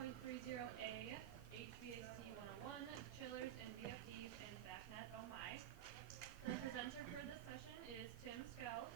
5.30A, HVAC 101, chillers and VFDs and BACnet, oh my. The presenter for this session is Tim Skell,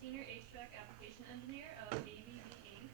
Senior HVAC Application Engineer of ABB Inc.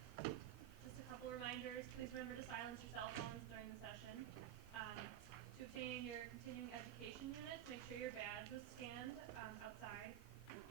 Just a couple reminders, please remember to silence your cell phones during the session. To obtain your continuing education units, make sure your badge was scanned outside,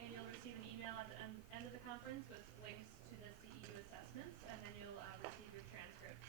and you'll receive an email at the end of the conference with links to the CEU assessments, and then you'll receive your transcripts.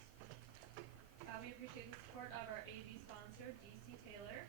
We appreciate the support of our AV sponsor, DC Taylor.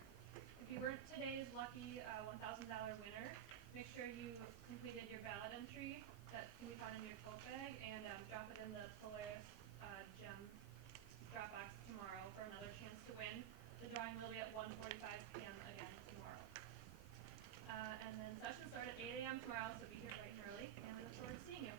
If you weren't today's lucky $1,000 winner, make sure you completed your ballot entry that can be found in your tote bag, and drop it in the Polaris Gem drop box tomorrow for another chance to win. The drawing will be at 1:45 p.m. again tomorrow. And then session starts at 8 a.m. tomorrow, so be here bright and early, and we look forward to seeing you.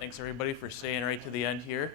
Thanks everybody for staying right to the end here.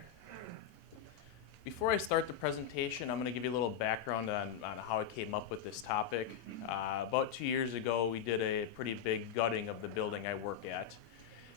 Before I start the presentation, I'm going to give you a little background on how I came up with this topic. About 2 years ago, we did a pretty big gutting of the building I work at,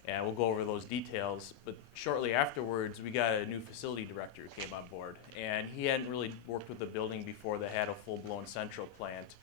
and we'll go over those details. But shortly afterwards, we got a new facility director who came on board, and he hadn't really worked with the building before that had a full-blown central plant.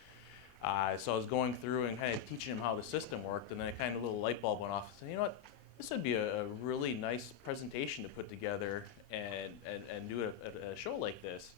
So I was going through and kind of teaching him how the system worked, and then a kind of little light bulb went off. I said, you know what? This would be a really nice presentation to put together and do a show like this.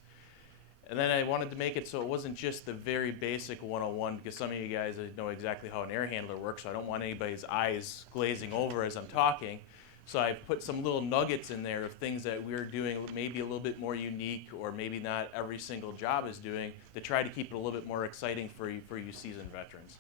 And then I wanted to make it so it wasn't just the very basic 101, because some of you guys know exactly how an air handler works, so I don't want anybody's eyes glazing over as I'm talking. So I've put some little nuggets in there of things that we're doing maybe a little bit more unique, or maybe not every single job is doing, to try to keep it a little bit more exciting for you seasoned veterans.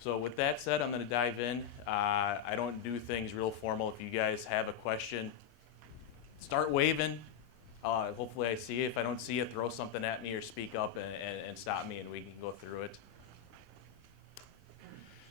So with that said, I'm going to dive in. I don't do things real formal. If you guys have a question, start waving. Hopefully I see you. If I don't see you, throw something at me or speak up and stop me, and we can go through it.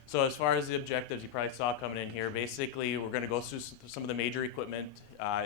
So as far as the objectives, you probably saw coming in here, basically we're going to go through some of the major equipment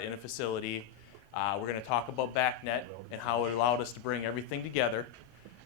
in a facility. We're going to talk about BACnet and how it allowed us to bring everything together.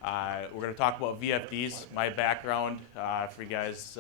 We're going to talk about VFDs. My background, for you guys,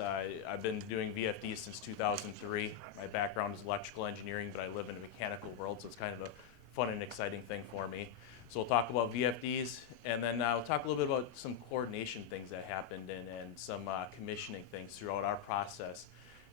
I've been doing VFDs since 2003. My background is electrical engineering, but I live in a mechanical world, so it's kind of a fun and exciting thing for me. So we'll talk about VFDs, and then we'll talk a little bit about some coordination things that happened and some commissioning things throughout our process.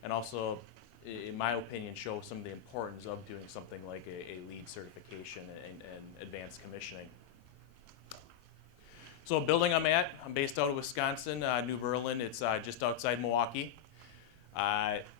And also, in my opinion, show some of the importance of doing something like a LEED certification and advanced commissioning. So building I'm at, I'm based out of Wisconsin, New Berlin. It's just outside Milwaukee.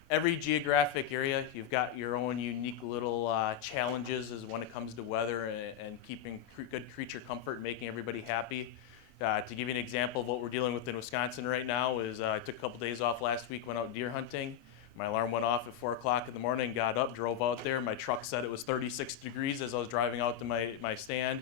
Every geographic area, you've got your own unique little challenges as when it comes to weather and keeping good creature comfort and making everybody happy. To give you an example of what we're dealing with in Wisconsin right now is I took a couple days off last week, went out deer hunting. My alarm went off at 4 o'clock in the morning, got up, drove out there. My truck said it was 36 degrees as I was driving out to my stand.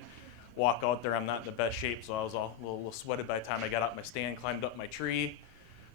Walk out there, I'm not in the best shape, so I was all a little sweated by the time I got up my stand, climbed up my tree.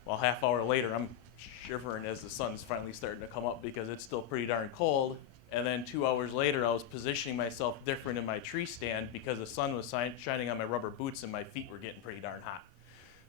Well, half hour later, I'm shivering as the sun's finally starting to come up because it's still pretty darn cold. And then 2 hours later, I was positioning myself different in my tree stand because the sun was shining on my rubber boots and my feet were getting pretty darn hot.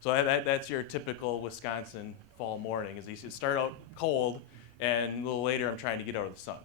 So that's your typical Wisconsin fall morning, is you start out cold, and a little later I'm trying to get out of the sun.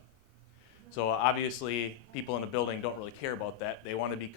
So obviously, people in a building don't really care about that. They want to be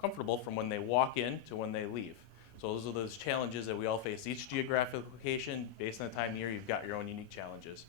comfortable from when they walk in to when they leave. So those are those challenges that we all face. Each geographic location, based on the time of year, you've got your own unique challenges.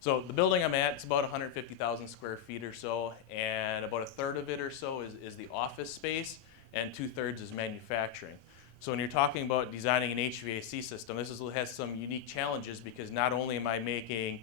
So the building I'm at, it's about 150,000 square feet or so, and about a third of it or so is the office space, and 2/3 is manufacturing. So when you're talking about designing an HVAC system, this has some unique challenges, because not only am I making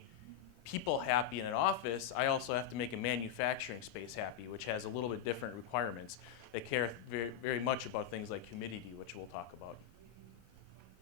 people happy in an office, I also have to make a manufacturing space happy, which has a little bit different requirements. They care very, very much about things like humidity, which we'll talk about.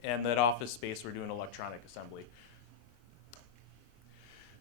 And that office space, we're doing electronic assembly.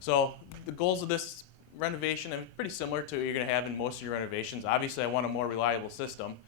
So the goals of this renovation are pretty similar to what you're going to have in most of your renovations. Obviously, I want a more reliable system.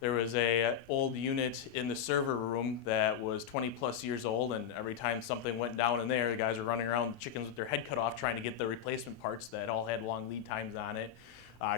There was an old unit in the server room that was 20 plus years old, and every time something went down in there, the guys were running around with chickens with their head cut off trying to get the replacement parts that all had long lead times on it.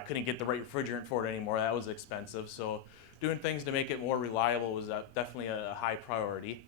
Couldn't get the right refrigerant for it anymore. That was expensive. So doing things to make it more reliable was definitely a high priority.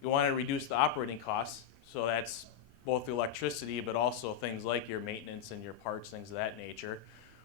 You want to reduce the operating costs, so that's both the electricity, but also things like your maintenance and your parts, things of that nature.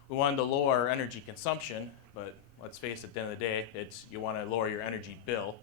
We wanted to lower our energy consumption, but let's face it, at the end of the day, you want to lower your energy bill.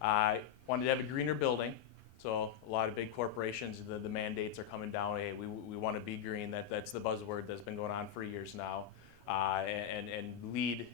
Wanted to have a greener building, so a lot of big corporations, the mandates are coming down. Hey, we want to be green. That's the buzzword that's been going on for years now. And LEED,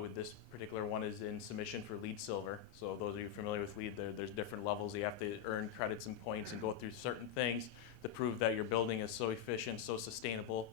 with this particular one, is in submission for LEED Silver. So those of you familiar with LEED, there's different levels. You have to earn credits and points and go through certain things to prove that your building is so efficient, so sustainable.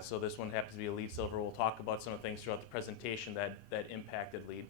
So this one happens to be a LEED Silver. We'll talk about some of the things throughout the presentation that impacted LEED.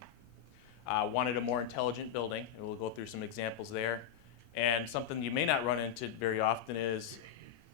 Wanted a more intelligent building, and we'll go through some examples there. And something you may not run into very often is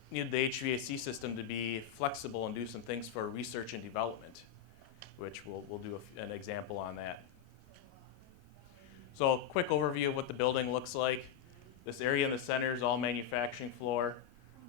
needed the HVAC system to be flexible and do some things for research and development, which we'll do an example on that. So quick overview of what the building looks like. This area in the center is all manufacturing floor,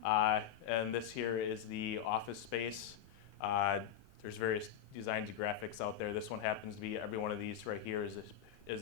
and this here is the office space. There's various designs and graphics out there. This one happens to be, every one of these right here is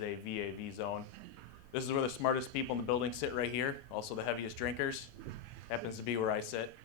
a Vav Zone. This is where the smartest people in the building sit right here, also the heaviest drinkers. Happens to be where I sit.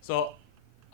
So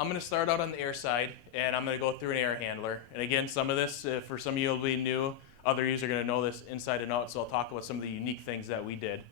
I'm going to start out on the air side, and I'm going to go through an air handler. And again, some of this, for some of you will be new. Other of you are going to know this inside and out, so I'll talk about some of the unique things that we did.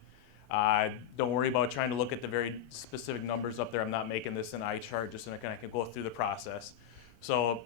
Don't worry about trying to look at the very specific numbers up there. I'm not making this an eye chart, just so I can go through the process. So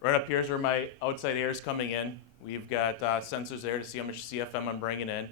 right up here is where my outside air is coming in. We've got sensors there to see how much CFM I'm bringing in.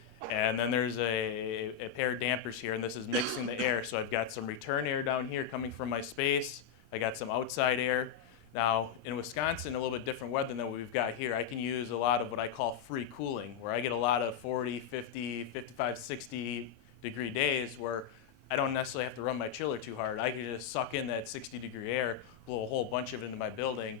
And then there's a pair of dampers here, and this is mixing the air. So I've got some return air down here coming from my space. I got some outside air. Now, in Wisconsin, a little bit different weather than what we've got here. I can use a lot of what I call free cooling, where I get a lot of 40, 50, 55, 60 degree days where I don't necessarily have to run my chiller too hard. I can just suck in that 60 degree air, blow a whole bunch of it into my building,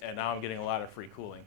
and now I'm getting a lot of free cooling.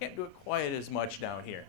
Can't do it quite as much down here.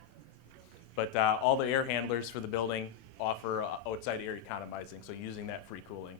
But all the air handlers for the building offer outside air economizing, so using that free cooling.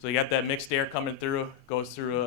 So you got that mixed air coming through, goes through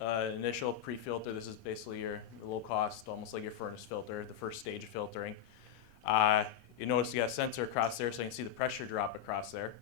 an initial pre-filter. This is basically your low cost, almost like your furnace filter, the first stage of filtering. You notice you got a sensor across there, so you can see the pressure drop across there.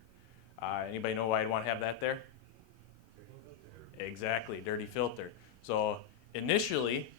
Anybody know why I'd want to have that there? Exactly, dirty filter. So initially,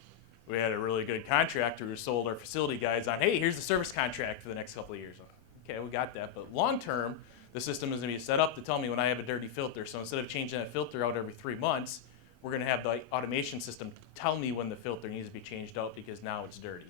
we had a really good contractor who sold our facility guys on, hey, here's the service contract for the next couple of years. Okay, we got that, but long term, the system is going to be set up to tell me when I have a dirty filter. So instead of changing that filter out every 3 months, we're going to have the automation system tell me when the filter needs to be changed out because now it's dirty.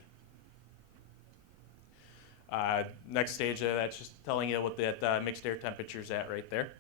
Next stage of that's just telling you what that mixed air temperature is at right there.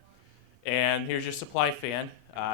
And here's your supply fan.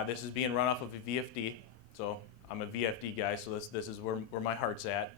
This is being run off of a VFD. So I'm a VFD guy, so this is where my heart's at.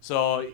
So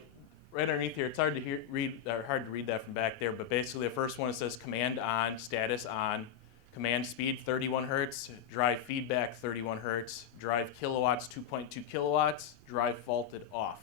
right underneath here, it's hard to read that from back there, but basically the first one, it says command on, status on, command speed 31 hertz, drive feedback 31 hertz, drive kilowatts 2.2 kilowatts, drive faulted off.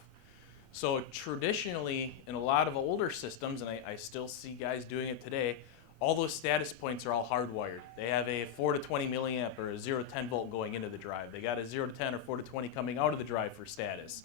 So traditionally, in a lot of older systems, and I still see guys doing it today, all those status points are all hardwired. They have a 4 to 20 milliamp or a 0 to 10 volt going into the drive. They got a 0 to 10 or 4 to 20 coming out of the drive for status.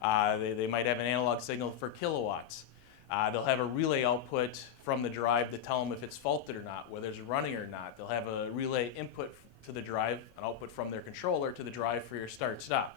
They might have an analog signal for kilowatts. They'll have a relay output from the drive to tell them if it's faulted or not, whether it's running or not. They'll have a relay input to the drive, an output from their controller to the drive for your start-stop.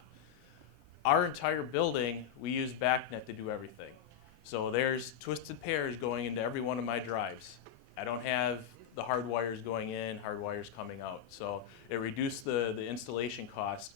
Our entire building, we use BACnet to do everything. So there's twisted pairs going into every one of my drives. I don't have the hard wires going in, hard wires coming out. So it reduced the installation cost.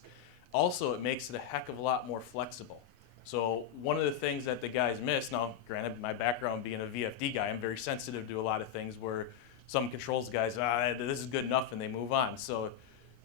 Also, it makes it a heck of a lot more flexible. So one of the things that the guys miss, now granted my background being a VFD guy, I'm very sensitive to a lot of things where some controls guys, this is good enough, and they move on. So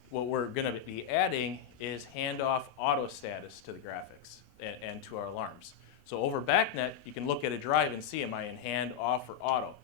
what we're going to be adding is handoff auto status to the graphics and to our alarms. So over BACnet, you can look at a drive and see, am I in hand, off, or auto?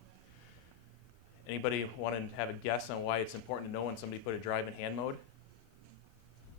Anybody want to have a guess on why it's important to know when somebody put a drive in hand mode?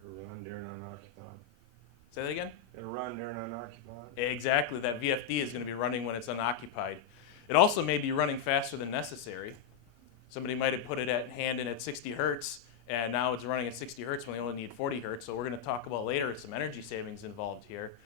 It'll run during unoccupied. Say that again? It'll run during unoccupied. Exactly. That VFD is going to be running when it's unoccupied. It also may be running faster than necessary. Somebody might have put it at hand and at 60 hertz, and now it's running at 60 hertz when they only need 40 hertz. So we're going to talk about later some energy savings involved here.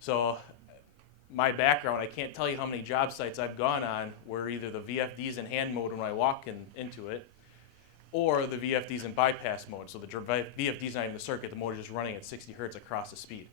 So my background, I can't tell you how many job sites I've gone on where either the VFD's in hand mode when I walk into it, or the VFD's in bypass mode. So the VFD's not even the circuit, the motor's just running at 60 hertz across the speed.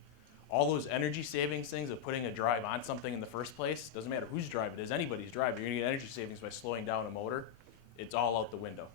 All those energy savings things of putting a drive on something in the first place, doesn't matter whose drive it is, anybody's drive, you're gonna get energy savings by slowing down a motor. It's all out the window.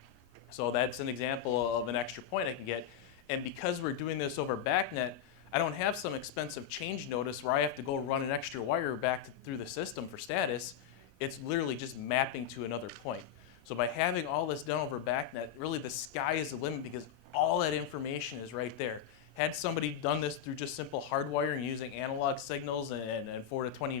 So that's an example of an extra point I can get. And because we're doing this over BACnet, I don't have some expensive change notice where I have to go run an extra wire back through the system for status. It's literally just mapping to another point. So by having all this done over BACnet, really the sky is the limit because all that information is right there. Had somebody done this through just simple hardwiring using analog signals and 4 to 20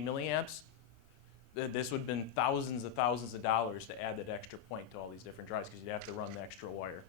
milliamps, this would have been thousands of dollars to add that extra point to all these different drives because you'd have to run the extra wire.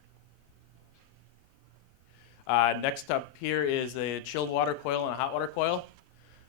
Next up here is a chilled water coil and a hot water coil.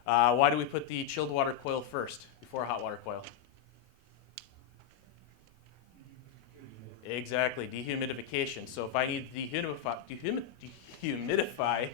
Why do we put the chilled water coil first before a hot water coil? Exactly, dehumidification. So if I need to dehumidify,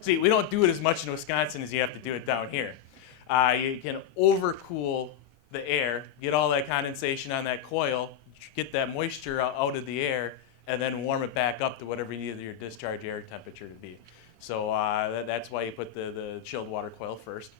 see, we don't do it as much in Wisconsin as you have to do it down here. You can overcool the air, get all that condensation on that coil, get that moisture out of the air, and then warm it back up to whatever you need your discharge air temperature to be. So that's why you put the chilled water coil first.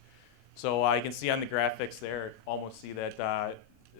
So you can see on the graphics there, almost see that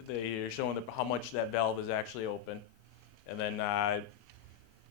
they're showing how much that valve is actually open. And then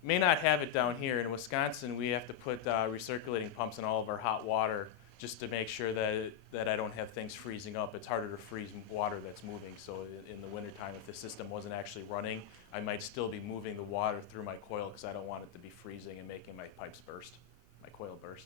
may not have it down here. In Wisconsin, we have to put recirculating pumps in all of our hot water just to make sure that I don't have things freezing up. It's harder to freeze water that's moving. So in the wintertime, if the system wasn't actually running, I might still be moving the water through my coil because I don't want it to be freezing and making my pipes burst, my coil burst.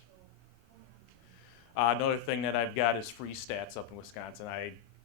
Another thing that I've got is freeze stats up in Wisconsin.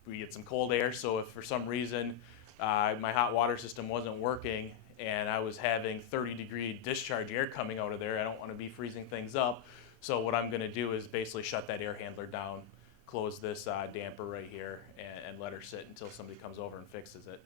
We get some cold air, so if for some reason my hot water system wasn't working and I was having 30-degree discharge air coming out of there, I don't want to be freezing things up. So what I'm going to do is basically shut that air handler down, close this damper right here, and let her sit until somebody comes over and fixes it.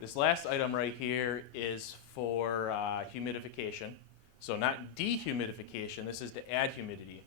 This last item right here is for humidification. So not dehumidification, this is to add humidity.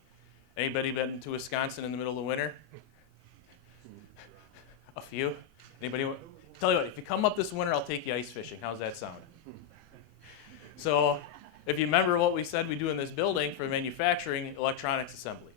Anybody been to Wisconsin in the middle of the winter? A few? Anybody? Tell you what, if you come up this winter, I'll take you ice fishing. How's that sound? So if you remember what we said we do in this building for manufacturing, electronics assembly.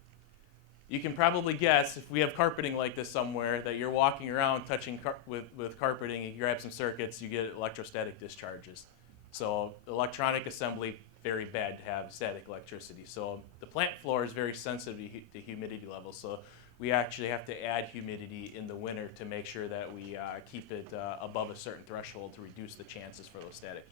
You can probably guess, if we have carpeting like this somewhere, that you're walking around touching with carpeting, you grab some circuits, you get electrostatic discharges. So electronic assembly, very bad to have static electricity. So the plant floor is very sensitive to humidity levels. So we actually have to add humidity in the winter to make sure that we keep it above a certain threshold to reduce the chances for those static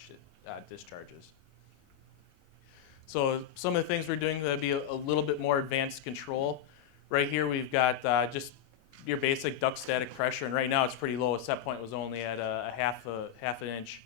discharges. So some of the things we're doing to be a little bit more advanced control. Right here we've got just your basic duct static pressure, and right now it's pretty low. Set point was only at a half an inch.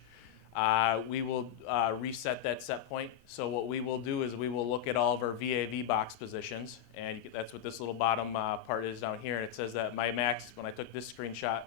We will reset that set point. So what we will do is we will look at all of our VAV box positions, and that's what this little bottom part is down here. And it says that my max, when I took this screenshot,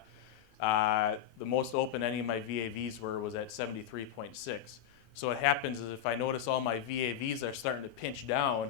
the most open any of my VAVs was at 73.6. So what happens is if I notice all my VAVs are starting to pinch down,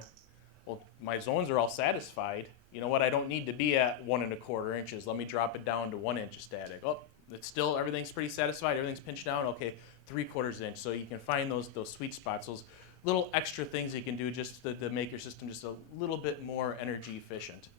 well, my zones are all satisfied. You know what? I don't need to be at 1 1/4 inches. Let me drop it down to 1 inch of static. Oh, it's still, everything's pretty satisfied. Everything's pinched down. Okay, 3/4 inch. So you can find those sweet spots, those little extra things you can do just to make your system just a little bit more energy efficient.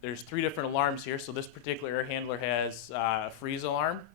There's 3 different alarms here. So this particular air handler has a freeze alarm,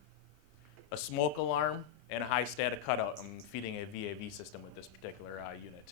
a smoke alarm, and a high static cutout. I'm feeding a VAV system with this particular unit.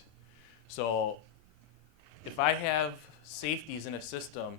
So if I have safeties in a system,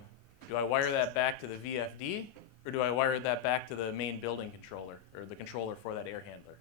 do I wire that back to the VFD, or do I wire that back to the main building controller, or the controller for that air handler?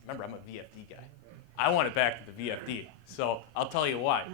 Remember, I'm a VFD guy. I want it back to the VFD, so I'll tell you why.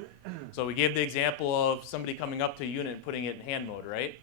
So we gave the example of somebody coming up to a unit and putting it in hand mode, right?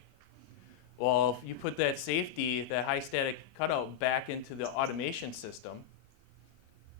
Well, if you put that safety, that high static cutout back into the automation system,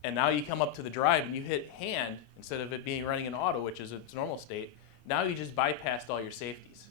and now you come up to the drive and you hit hand, instead of it being running in auto, which is its normal state, now you just bypassed all your safeties.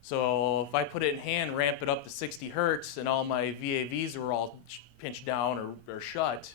So if I put it in hand, ramp it up to 60 hertz, and all my VAVs were all pinch down or shut,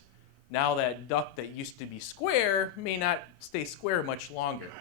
now that duct that used to be square may not stay square much longer.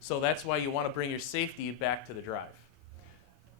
So that's why you want to bring your safety back to the drive.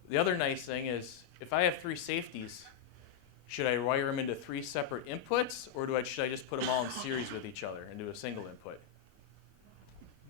The other nice thing is, if I have 3 safeties, should I wire them into 3 separate inputs, or should I just put them all in series with each other and do a single input?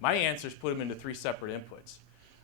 My answer is put them into 3 separate inputs.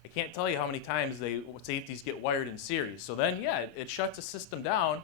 I can't tell you how many times safeties get wired in series. So then, yeah, it shuts the system down,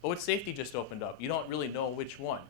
but what safety just opened up? You don't really know which one.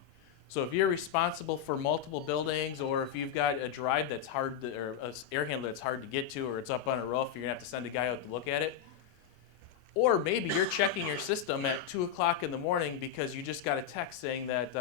So if you're responsible for multiple buildings, or if you've got a drive that's hard to, or an air handler that's hard to get to, or it's up on a roof, you're gonna have to send a guy out to look at it. Or maybe you're checking your system at 2 o'clock in the morning because you just got a text saying that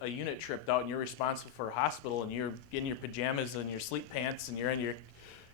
a unit tripped out and you're responsible for a hospital, and you're in your pajamas and your sleep pants and you're in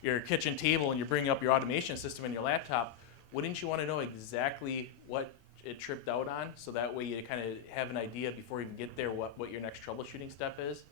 your kitchen table and you're bringing up your automation system and your laptop. Wouldn't you want to know exactly what it tripped out on, so that way you kind of have an idea before you even get there what your next troubleshooting step is?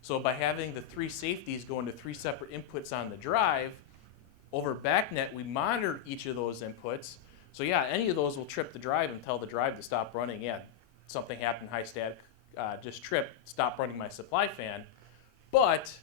So by having the 3 safeties go into 3 separate inputs on the drive, over BACnet we monitor each of those inputs. So yeah, any of those will trip the drive and tell the drive to stop running. Yeah, something happened, high static, just tripped, stop running my supply fan. But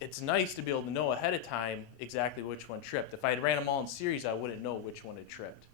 it's nice to be able to know ahead of time exactly which one tripped. If I had ran them all in series, I wouldn't know which one had tripped.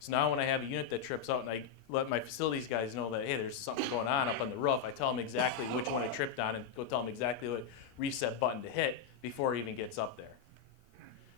So now when I have a unit that trips out and I let my facilities guys know that, hey, there's something going on up on the roof, I tell them exactly which one it tripped on and go tell them exactly what reset button to hit before it even gets up there.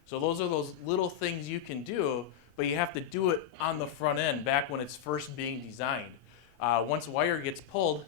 So those are those little things you can do, but you have to do it on the front end back when it's first being designed. Once wire gets pulled,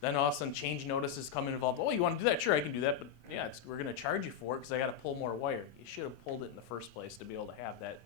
then all of a sudden change notices come involved. Oh, you want to do that? Sure, I can do that, but yeah, we're going to charge you for it because I got to pull more wire. You should have pulled it in the first place to be able to have that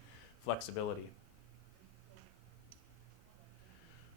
flexibility.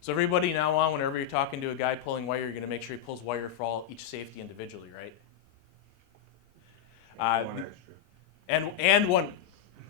So everybody now on, whenever you're talking to a guy pulling wire, you're going to make sure he pulls wire for each safety individually, right? One extra. And one,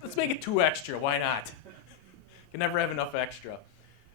let's make it 2 extra, why not? You can never have enough extra.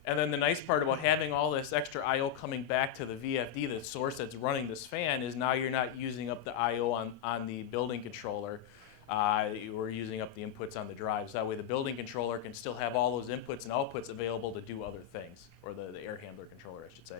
And then the nice part about having all this extra I/O coming back to the VFD, the source that's running this fan, is now you're not using up the I/O on the building controller. We're using up the inputs on the drives. That way the building controller can still have all those inputs and outputs available to do other things, or the air handler controller, I should say.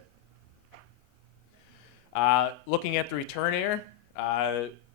Looking at the return air,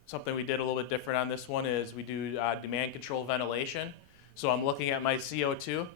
something we did a little bit different on this one is we do demand control ventilation. So I'm looking at my CO2.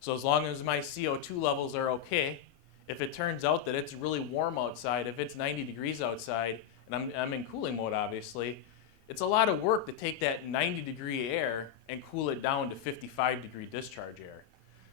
So as long as my CO2 levels are okay, if it turns out that it's really warm outside, if it's 90 degrees outside, and I'm in cooling mode obviously, it's a lot of work to take that 90 degree air and cool it down to 55 degree discharge air.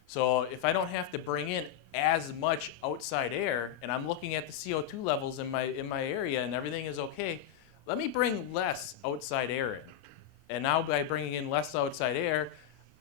So if I don't have to bring in as much outside air, and I'm looking at the CO2 levels in my area and everything is okay, let me bring less outside air in. And now by bringing in less outside air,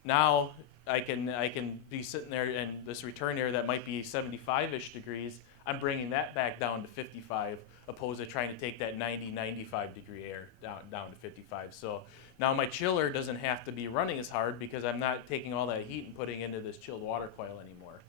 now I can be sitting there, and this return air that might be 75-ish degrees, I'm bringing that back down to 55, opposed to trying to take that 90, 95 degree air down to 55. So now my chiller doesn't have to be running as hard because I'm not taking all that heat and putting into this chilled water coil anymore.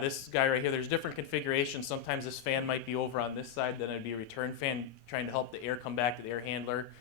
This guy right here, there's different configurations. Sometimes this fan might be over on this side, then it'd be a return fan trying to help the air come back to the air handler.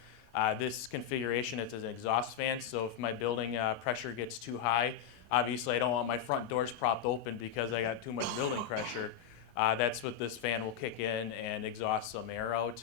This configuration, it's an exhaust fan, so if my building pressure gets too high, obviously I don't want my front doors propped open because I got too much building pressure. That's what this fan will kick in and exhaust some air out.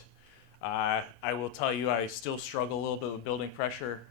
I will tell you, I still struggle a little bit with building pressure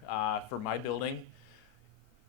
for my building.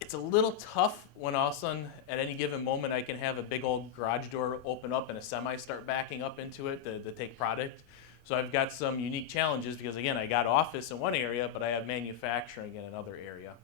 It's a little tough when all of a sudden, at any given moment, I can have a big old garage door open up and a semi start backing up into it to take product. So I've got some unique challenges because, again, I got office in one area, but I have manufacturing in another area.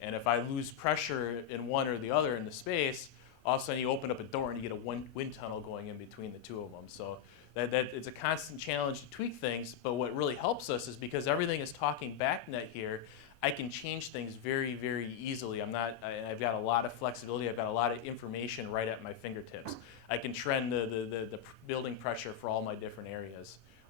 And if I lose pressure in one or the other in the space, all of a sudden you open up a door and you get a wind tunnel going in between the two of them. So that it's a constant challenge to tweak things, but what really helps us is because everything is talking BACnet here, I can change things very, very easily. I've got a lot of flexibility. I've got a lot of information right at my fingertips. I can trend the building pressure for all my different areas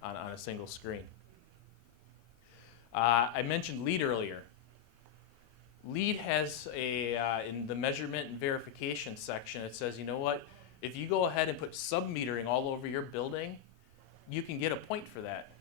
on a single screen. I mentioned LEED earlier. LEED has in the measurement and verification section, it says, you know what? If you go ahead and put sub-metering all over your building, you can get a point for that.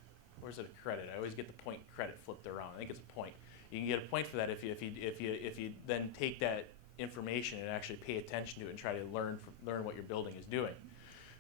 Or is it a credit? I always get the point credit flipped around. I think it's a point. You can get a point for that if you then take that information and actually pay attention to it and try to learn what your building is doing.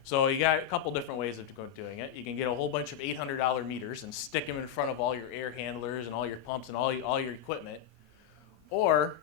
So you got a couple different ways of doing it. You can get a whole bunch of $800 meters and stick them in front of all your air handlers and all your pumps and all your equipment. Or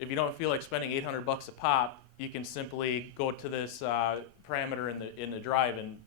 if you don't feel like spending $800 a pop, you can simply go to this parameter in the drive, and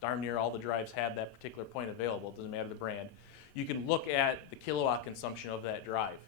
darn near all the drives have that particular point available. It doesn't matter the brand. You can look at the kilowatt consumption of that drive.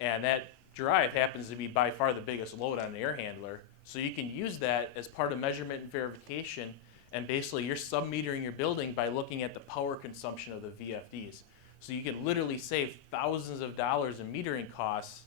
And that drive happens to be by far the biggest load on an air handler. So you can use that as part of measurement and verification, and basically you're sub-metering your building by looking at the power consumption of the VFDs. So you can literally save thousands of dollars in metering costs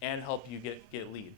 and help you get LEED.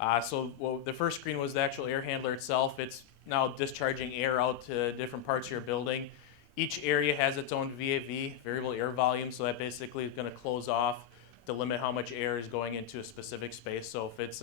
The first screen was the actual air handler itself. It's now discharging air out to different parts of your building. Each area has its own VAV, variable air volume, so that basically is going to close off to limit how much air is going into a specific space. So if it's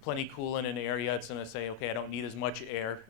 plenty cool in an area, it's going to say, okay, I don't need as much air.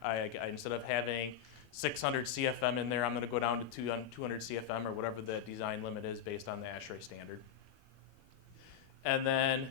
Instead of having 600 CFM in there, I'm going to go down to 200 CFM or whatever the design limit is based on the ASHRAE standard. And then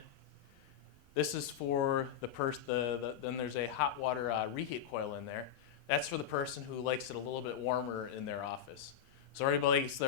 this is for then there's a hot water reheat coil in there. That's for the person who likes it a little bit warmer in their office. So everybody likes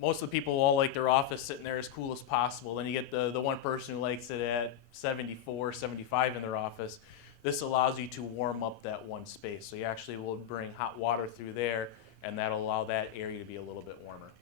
most of the people all like their office sitting there as cool as possible. Then you get the one person who likes it at 74, 75 in their office. This allows you to warm up that one space. So you actually will bring hot water through there, and that'll allow that area to be a little bit warmer.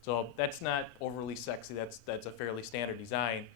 So that's not overly sexy. That's a fairly standard design.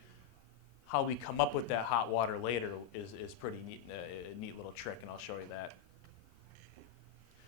How we come up with that hot water later is pretty neat, a neat little trick, and I'll show you that.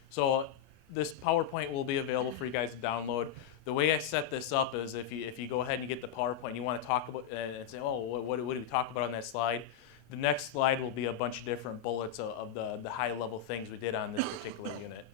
So this PowerPoint will be available for you guys to download. The way I set this up is if you go ahead and you get the PowerPoint and you want to talk about and say, oh, what did we talk about on that slide? The next slide will be a bunch of different bullets of the high-level things we did on this particular unit.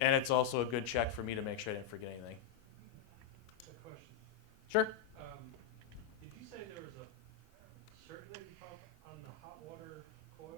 And it's also a good check for me to make sure I didn't forget anything. A question. Sure. Did you say there was a circulating pump on the hot water coil?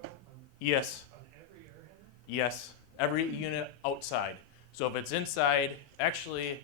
Yes. On every air handler? Yes. Every unit outside. So if it's inside, actually,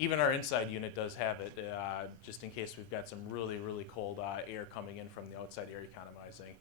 even our inside unit does have it, just in case we've got some really, really cold air coming in from the outside air economizing.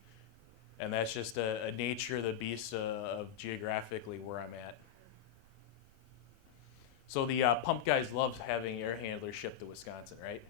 And that's just a nature of the beast of geographically where I'm at. So the pump guys love having air handlers shipped to Wisconsin, right?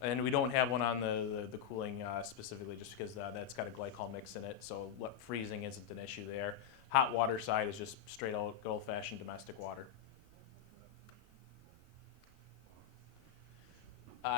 And we don't have one on the cooling specifically just because that's got a glycol mix in it, so freezing isn't an issue there. Hot water side is just straight out good old-fashioned domestic water.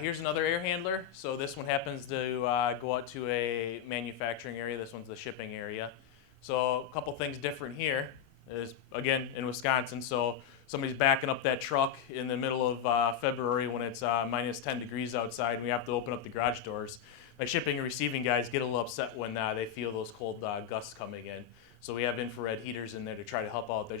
Here's another air handler. So this one happens to go out to a manufacturing area. This one's the shipping area. So a couple things different here is, again, in Wisconsin, so somebody's backing up that truck in the middle of February when it's minus 10 degrees outside and we have to open up the garage doors. My shipping and receiving guys get a little upset when they feel those cold gusts coming in. So we have infrared heaters in there to try to help out. There's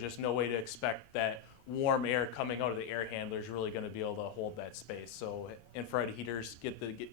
just no way to expect that warm air coming out of the air handler is really going to be able to hold that space. So infrared heaters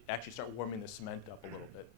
actually start warming the cement up a little bit.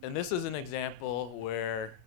And this is an example where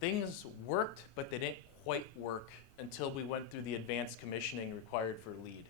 things worked, but they didn't quite work until we went through the advanced commissioning required for LEED.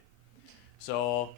So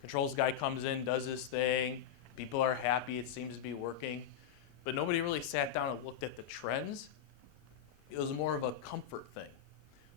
controls guy comes in, does his thing, people are happy, it seems to be working, but nobody really sat down and looked at the trends. It was more of a comfort thing.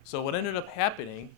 So what ended up happening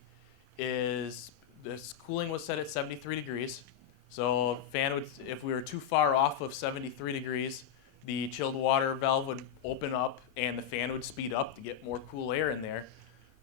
is this cooling was set at 73 degrees. So if we were too far off of 73 degrees, the chilled water valve would open up and the fan would speed up to get more cool air in there.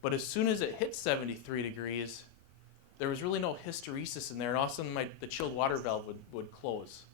But as soon as it hit 73 degrees, there was really no hysteresis in there, and all of a sudden the chilled water valve would close.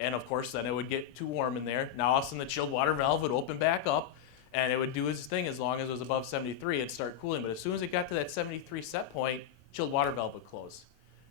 And of course, then it would get too warm in there. Now all of a sudden the chilled water valve would open back up, and it would do its thing. As long as it was above 73, it'd start cooling. But as soon as it got to that 73 set point, chilled water valve would close.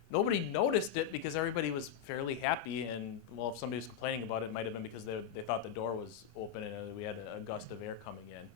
Nobody noticed it because everybody was fairly happy, and well, if somebody was complaining about it, it might have been because they thought the door was open and we had a gust of air coming in.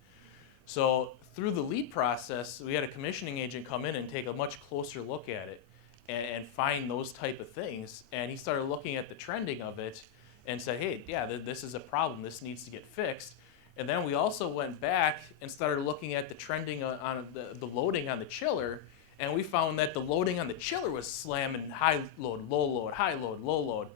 So through the LEED process, we had a commissioning agent come in and take a much closer look at it and find those type of things. And he started looking at the trending of it and said, hey, yeah, this is a problem. This needs to get fixed. And then we also went back and started looking at the trending on the loading on the chiller, and we found that the loading on the chiller was slamming high load, low load, high load, low load.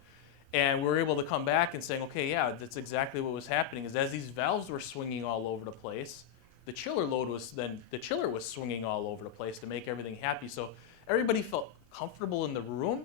And we were able to come back and saying, okay, yeah, that's exactly what was happening, is as these valves were swinging all over the place, the chiller was swinging all over the place to make everything happy. So everybody felt comfortable in the room,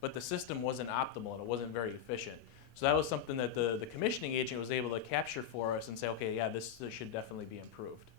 but the system wasn't optimal and it wasn't very efficient. So that was something that the commissioning agent was able to capture for us and say, okay, yeah, this should definitely be improved.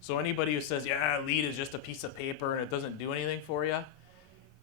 So anybody who says, yeah, LEED is just a piece of paper and it doesn't do anything for you,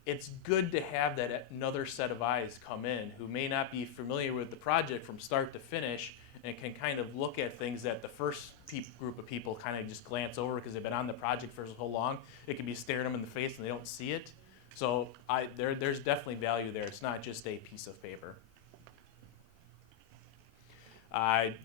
it's good to have that another set of eyes come in who may not be familiar with the project from start to finish and can kind of look at things that the first group of people kind of just glance over because they've been on the project for so long. It can be staring them in the face and they don't see it. So there's definitely value there. It's not just a piece of paper.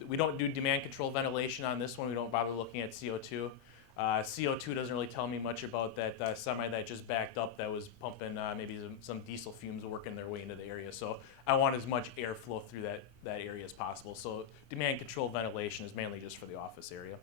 We don't do demand control ventilation on this one. We don't bother looking at CO2. CO2 doesn't really tell me much about that semi that just backed up that was pumping maybe some diesel fumes working their way into the area. So I want as much airflow through that area as possible. So demand control ventilation is mainly just for the office area.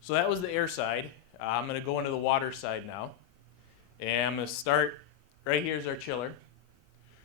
So that was the air side. I'm going to go into the water side now. And I'm going to start, right here is our chiller.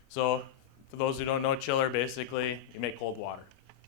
So for those who don't know, chiller, basically, you make cold water.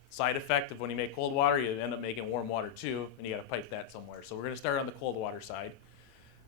Side effect of when you make cold water, you end up making warm water too, and you got to pipe that somewhere. So we're going to start on the cold water side.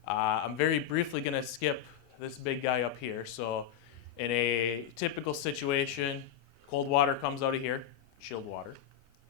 I'm very briefly going to skip this big guy up here. So in a typical situation, cold water comes out of here, chilled water,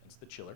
that's the chiller.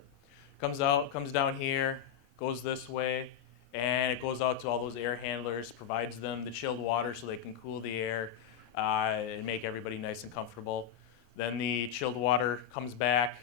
Comes out, comes down here, goes this way, and it goes out to all those air handlers, provides them the chilled water so they can cool the air and make everybody nice and comfortable. Then the chilled water comes back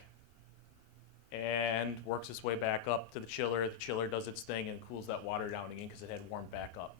and works its way back up to the chiller. The chiller does its thing and cools that water down again because it had warmed back up.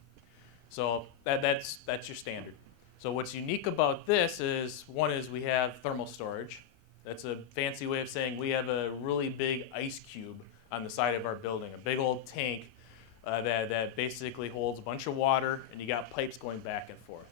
So that's your standard. So what's unique about this is, one is we have thermal storage. That's a fancy way of saying we have a really big ice cube on the side of our building, a big old tank that basically holds a bunch of water, and you got pipes going back and forth.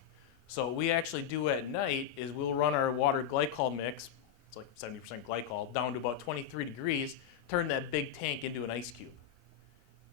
So what we actually do at night is we'll run our water glycol mix, it's like 70% glycol, down to about 23 degrees, turn that big tank into an ice cube.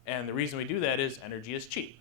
And the reason we do that is energy is cheap.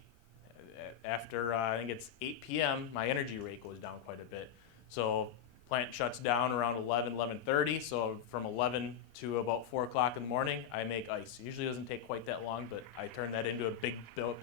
After, I think it's 8 p.m., my energy rate goes down quite a bit. So plant shuts down around 11:30, so from 11 to about 4 o'clock in the morning, I make ice. It usually doesn't take quite that long, but I turn that into a big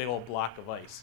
old block of ice.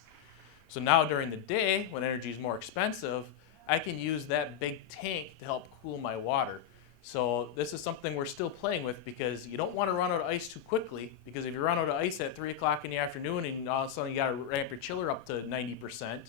So now during the day, when energy is more expensive, I can use that big tank to help cool my water. So this is something we're still playing with because you don't want to run out of ice too quickly, because if you run out of ice at 3 o'clock in the afternoon and all of a sudden you got to ramp your chiller up to 90%,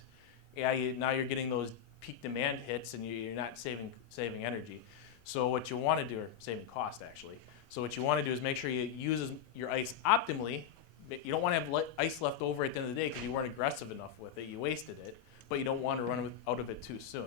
now you're getting those peak demand hits and you're not saving energy. So what you want to do, or saving cost actually, so what you want to do is make sure you use your ice optimally. You don't want to have ice left over at the end of the day because you weren't aggressive enough with it, you wasted it, but you don't want to run out of it too soon.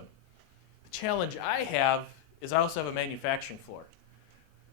The challenge I have is I also have a manufacturing floor.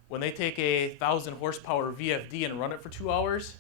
When they take a 1,000 horsepower VFD and run it for 2 hours,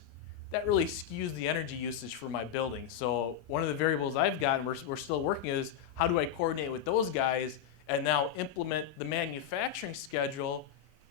that really skews the energy usage for my building. So one of the variables I've got, and we're still working, is how do I coordinate with those guys and now implement the manufacturing schedule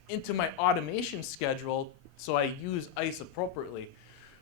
into my automation schedule so I use ice appropriately.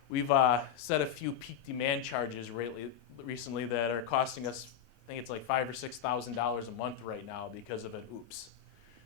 We've set a few peak demand charges recently that are costing us, I think it's like $5,000 or $6,000 a month right now because of an oops.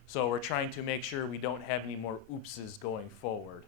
So we're trying to make sure we don't have any more oopses going forward.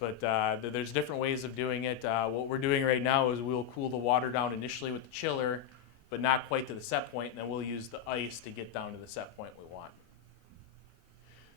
But there's different ways of doing it. What we're doing right now is we'll cool the water down initially with the chiller, but not quite to the set point, and then we'll use the ice to get down to the set point we want.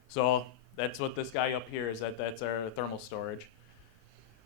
So that's what this guy up here is. That's our thermal storage.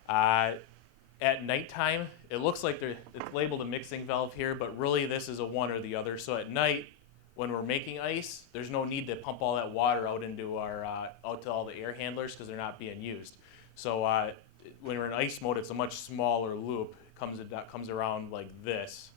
At nighttime, it looks like it's labeled a mixing valve here, but really this is a one or the other. So at night, when we're making ice, there's no need to pump all that water out into out to all the air handlers because they're not being used. So when we're in ice mode, it's a much smaller loop. It comes around like this,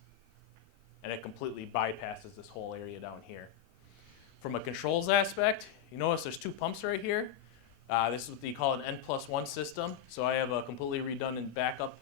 and it completely bypasses this whole area down here. From a controls aspect, you notice there's 2 pumps right here. This is what they call an N+1 system. So I have a completely redundant backup.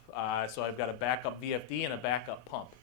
So I've got a backup VFD and a backup pump.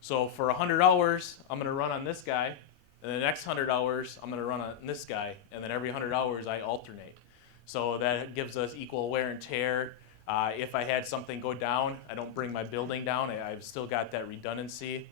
So for 100 hours, I'm going to run on this guy. And the next 100 hours, I'm gonna run on this guy, and then every 100 hours, I alternate. So that gives us equal wear and tear. If I had something go down, I don't bring my building down. I've still got that redundancy.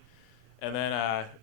And then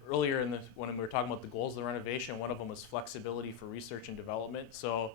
earlier when we were talking about the goals of the renovation, one of them was flexibility for research and development. So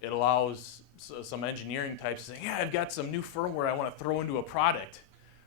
it allows some engineering types to say, yeah, I've got some new firmware I want to throw into a product.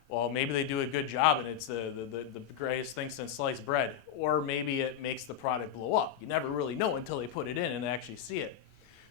Well, maybe they do a good job and it's the greatest thing since sliced bread. Or maybe it makes the product blow up. You never really know until they put it in and actually see it.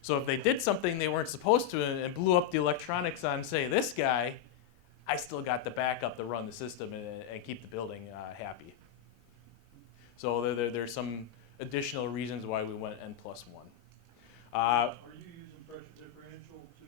So if they did something they weren't supposed to and blew up the electronics on, say, this guy, I still got the backup to run the system and keep the building happy. So there's some additional reasons why we went N+1. Are you using pressure differential to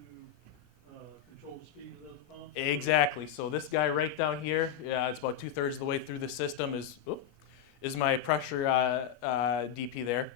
control the speed of those pumps? Exactly. So this guy right down here, it's about 2/3 of the way through the system is my pressure DP there.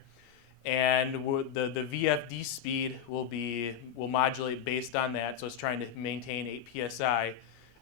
And the VFD speed will modulate based on that, so it's trying to maintain 8 psi.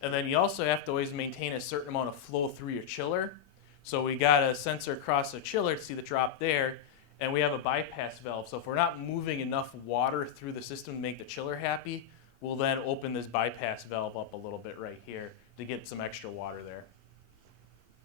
And then you also have to always maintain a certain amount of flow through your chiller. So we got a sensor across the chiller to see the drop there, and we have a bypass valve. So if we're not moving enough water through the system to make the chiller happy, we'll then open this bypass valve up a little bit right here to get some extra water there.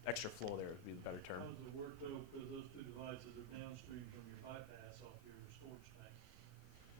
Extra flow there would be the better term. How does it work though, because those two devices are downstream from your bypass off your storage tank?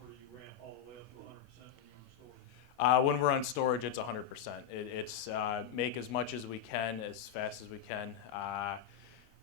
Or do you ramp all the way up to 100% when you're on storage? When we're on storage, it's 100%. It's make as much as we can, as fast as we can.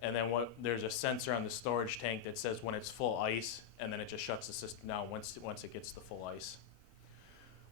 And then there's a sensor on the storage tank that says when it's full ice, and then it just shuts the system down once it gets to full ice.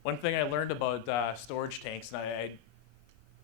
One thing I learned about storage tanks, and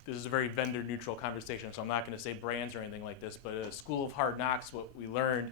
this is a very vendor-neutral conversation, so I'm not going to say brands or anything like this, but at School of Hard Knocks, what we learned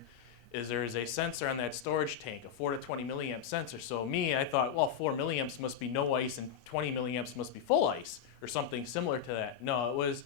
is there is a sensor on that storage tank, a 4 to 20 milliamp sensor. So I thought, well, 4 milliamps must be no ice and 20 milliamps must be full ice, or something similar to that. No, it was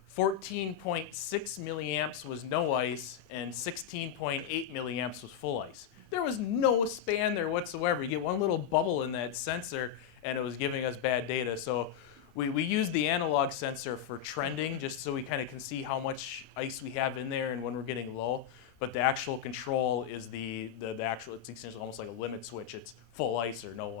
14.6 milliamps was no ice, and 16.8 milliamps was full ice. There was no span there whatsoever. You get one little bubble in that sensor, and it was giving us bad data. So we use the analog sensor for trending, just so we kind of can see how much ice we have in there and when we're getting low. But the actual control is the actual. It's essentially almost like a limit switch. It's full ice or no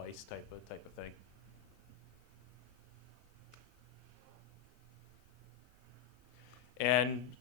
ice type of thing. And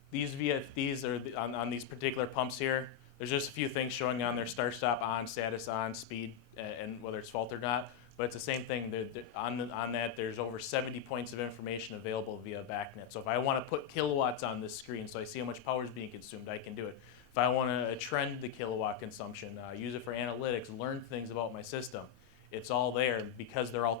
these VFDs are on these particular pumps here. There's just a few things showing on their start stop on, status on, speed, and whether it's fault or not. But it's the same thing. On that, there's over 70 points of information available via BACnet. So if I want to put kilowatts on this screen so I see how much power is being consumed, I can do it. If I want to trend the kilowatt consumption, use it for analytics, learn things about my system, it's all there because they're all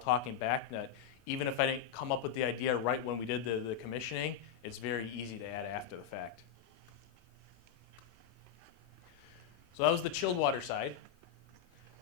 talking BACnet. Even if I didn't come up with the idea right when we did the commissioning, it's very easy to add after the fact. So that was the chilled water side.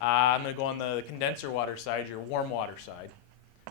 I'm going to go on the condenser water side, your warm water side.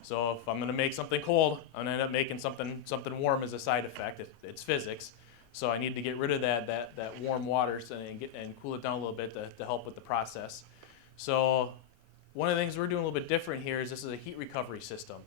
So if I'm going to make something cold, I'm going to end up making something warm as a side effect. It's physics. So I need to get rid of that warm water and cool it down a little bit to help with the process. So one of the things we're doing a little bit different here is this is a heat recovery system.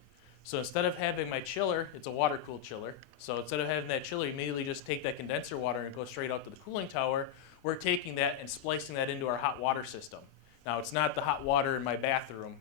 So instead of having my chiller, it's a water-cooled chiller. So instead of having that chiller, you immediately just take that condenser water and go straight out to the cooling tower. We're taking that and splicing that into our hot water system. Now, it's not the hot water in my bathroom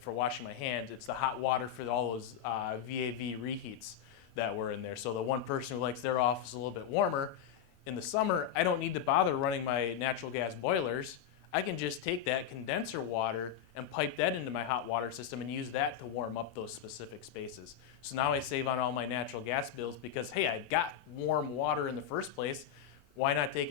for washing my hands. It's the hot water for all those VAV reheats that were in there. So the one person who likes their office a little bit warmer, in the summer, I don't need to bother running my natural gas boilers. I can just take that condenser water and pipe that into my hot water system and use that to warm up those specific spaces. So now I save on all my natural gas bills because, hey, I got warm water in the first place. Why not take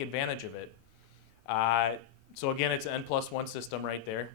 advantage of it? So again, it's an N+1 system right there.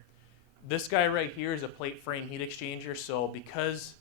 This guy right here is a plate frame heat exchanger. So because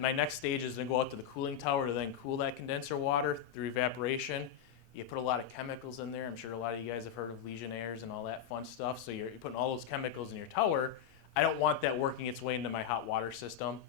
my next stage is to go out to the cooling tower to then cool that condenser water through evaporation. You put a lot of chemicals in there. I'm sure a lot of you guys have heard of Legionnaires and all that fun stuff. So you're putting all those chemicals in your tower. I don't want that working its way into my hot water system.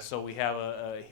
So we have a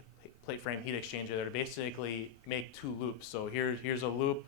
plate frame heat exchanger there to basically make two loops. So here's a loop,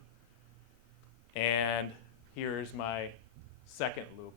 and here's my second loop.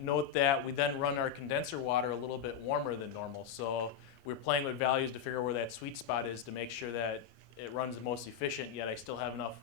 Note that we then run our condenser water a little bit warmer than normal. So we're playing with values to figure out where that sweet spot is to make sure that it runs the most efficient, yet I still have enough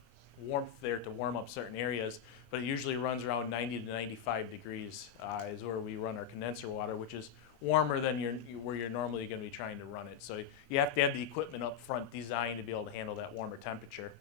warmth there to warm up certain areas, but it usually runs around 90 to 95 degrees is where we run our condenser water, which is warmer than where you're normally going to be trying to run it. So you have to have the equipment up front designed to be able to handle that warmer temperature.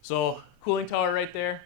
So cooling tower right there.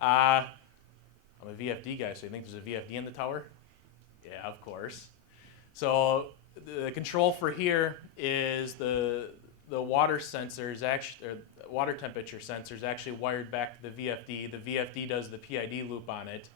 I'm a VFD guy, so you think there's a VFD in the tower? Yeah, of course. So the control for here is the water sensors, actually, or water temperature sensor is actually wired back to the VFD. The VFD does the PID loop on it,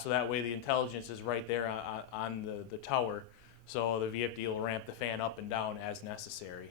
so that way the intelligence is right there on the tower. So the VFD will ramp the fan up and down as necessary.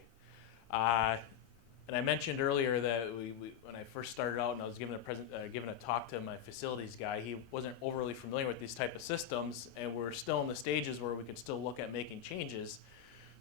And I mentioned earlier that when I first started out and I was giving a talk to my facilities guy, he wasn't overly familiar with these type of systems, and we're still in the stages where we could still look at making changes.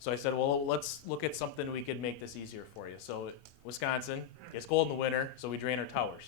So I said, well, let's look at something we could make this easier for you. So Wisconsin, it's cold in the winter, so we drain our towers.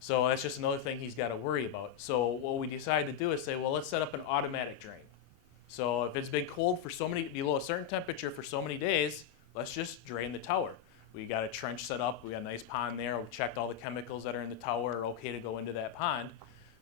So that's just another thing he's got to worry about. So what we decided to do is say, well, let's set up an automatic drain. So if it's been cold for below a certain temperature for so many days, let's just drain the tower. We got a trench set up, we got a nice pond there, we checked all the chemicals that are in the tower are okay to go into that pond.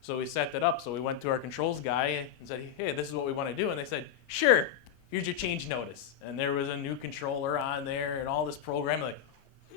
So we set that up, so we went to our controls guy and said, hey, this is what we want to do. And they said, sure, here's your change notice. And there was a new controller on there and all this program, like,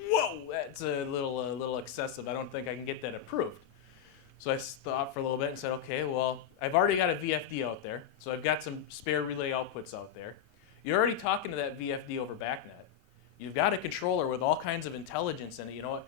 whoa, that's a little excessive. I don't think I can get that approved. So I thought for a little bit and said, okay, well, I've already got a VFD out there, so I've got some spare relay outputs out there. You're already talking to that VFD over BACnet. You've got a controller with all kinds of intelligence in it. You know what?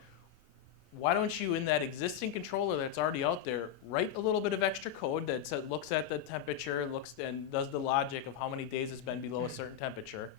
Why don't you, in that existing controller that's already out there, write a little bit of extra code that looks at the temperature, looks and does the logic of how many days it's been below a certain temperature.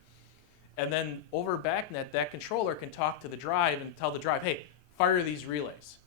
And then over BACnet, that controller can talk to the drive and tell the drive, hey, fire these relays.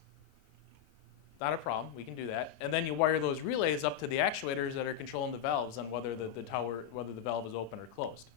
Not a problem, we can do that. And then you wire those relays up to the actuators that are controlling the valves on whether whether the valve is open or closed.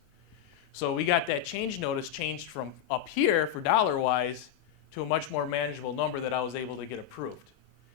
So we got that change notice changed from up here for dollar-wise to a much more manageable number that I was able to get approved.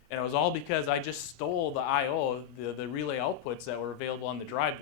And it was all because I just stole the I/O, the relay outputs that were available on the drive.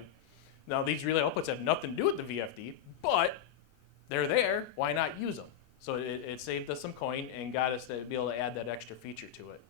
Now these relay outputs have nothing to do with the VFD, but they're there, why not use them? So it saved us some coin and got us to be able to add that extra feature to it.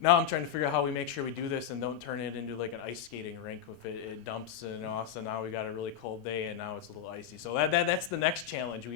Now I'm trying to figure out how we make sure we do this and don't turn it into like an ice skating rink if it dumps and also now we got a really cold day and now it's a little icy. So that's the next challenge.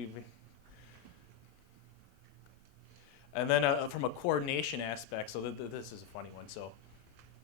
And then from a coordination aspect, so this is a funny one. So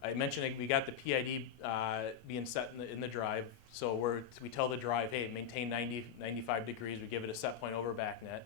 I mentioned that we got the PID being set in the drive. So we tell the drive, hey, maintain 95 degrees. We give it a set point over BACnet.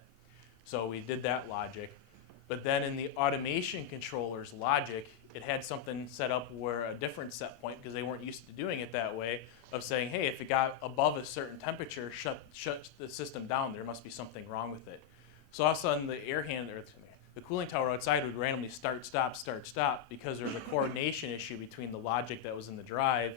So we did that logic. But then in the automation controller's logic, it had something set up where a different set point, because they weren't used to doing it that way, of saying, hey, if it got above a certain temperature, shut the system down. There must be something wrong with it. So all of a sudden, the cooling tower outside would randomly start, stop, because there was a coordination issue between the logic that was in the drive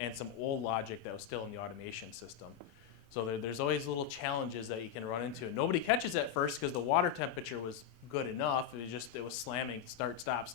and some old logic that was still in the automation system. So there's always little challenges that you can run into. Nobody catches at first because the water temperature was good enough. It was slamming start, stop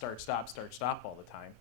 all the time.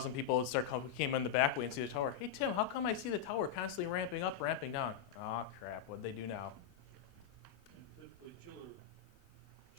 Some people would came in the back way and see the tower. Hey Tim, how come I see the tower constantly ramping up, ramping down? Oh crap, what'd they do now? And typically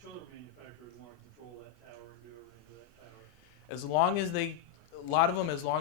chiller manufacturers want to control that tower and do everything to that tower. As long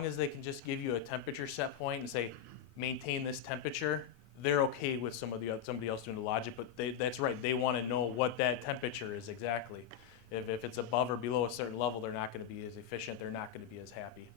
as they can just give you a temperature set point and say, maintain this temperature, they're okay with somebody else doing the logic, but that's right, they want to know what that temperature is exactly. If it's above or below a certain level, they're not going to be as efficient, they're not going to be as happy.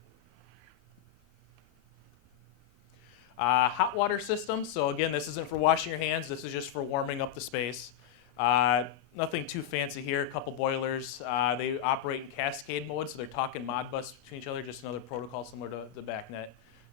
Hot water system, so again, this isn't for washing your hands, this is just for warming up the space. Nothing too fancy here, a couple boilers. They operate in cascade mode, so they're talking Modbus between each other, just another protocol similar to the BACnet.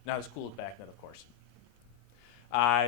Not as cool as BACnet, of course.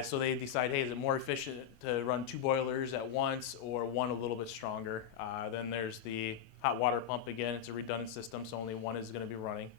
So they decide, hey, is it more efficient to run 2 boilers at once or one a little bit stronger? Then there's the hot water pump again. It's a redundant system, so only one is going to be running.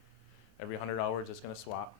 Every 100 hours, it's going to swap.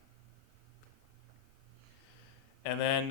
And then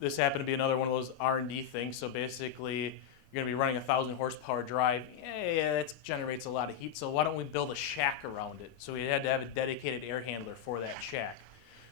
this happened to be another one of those R&D things. So basically, you're going to be running a 1,000 horsepower drive. Yeah, that generates a lot of heat, so why don't we build a shack around it? So we had to have a dedicated air handler for that shack.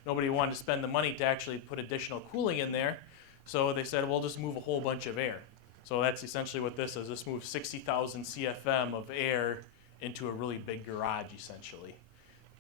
Nobody wanted to spend the money to actually put additional cooling in there. So they said, well, just move a whole bunch of air. So that's essentially what this is. This moves 60,000 CFM of air into a really big garage, essentially.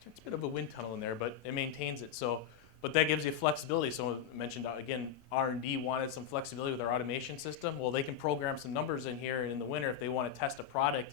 It's a bit of a wind tunnel in there, but it maintains it. So, but that gives you flexibility. So I mentioned, again, R&D wanted some flexibility with our automation system. Well, they can program some numbers in here in the winter if they want to test a product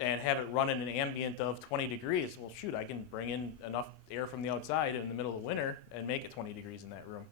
and have it run in an ambient of 20 degrees. Well, shoot, I can bring in enough air from the outside in the middle of the winter and make it 20 degrees in that room.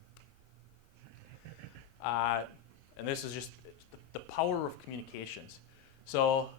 And this is just the power of communications. So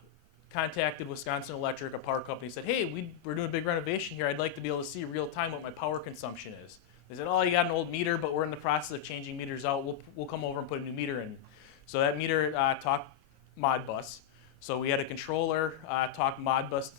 contacted Wisconsin Electric, a power company, said, hey, we're doing a big renovation here. I'd like to be able to see real time what my power consumption is. They said, oh, you got an old meter, but we're in the process of changing meters out. We'll come over and put a new meter in. So that meter talked Modbus. So we had a controller talk Modbus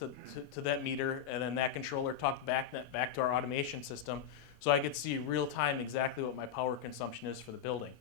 to that meter, and then that controller talked BACnet back to our automation system, so I could see real time exactly what my power consumption is for the building.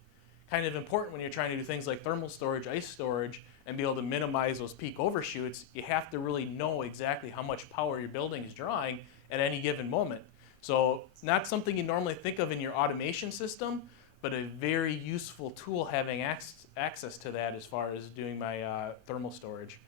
Kind of important when you're trying to do things like thermal storage, ice storage, and be able to minimize those peak overshoots. You have to really know exactly how much power your building is drawing at any given moment. So not something you normally think of in your automation system, but a very useful tool having access to that as far as doing my thermal storage.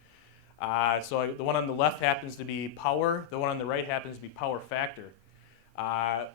The one on the left happens to be power, the one on the right happens to be power factor.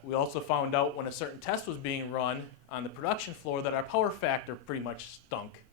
We also found out when a certain test was being run on the production floor that our power factor pretty much stunk.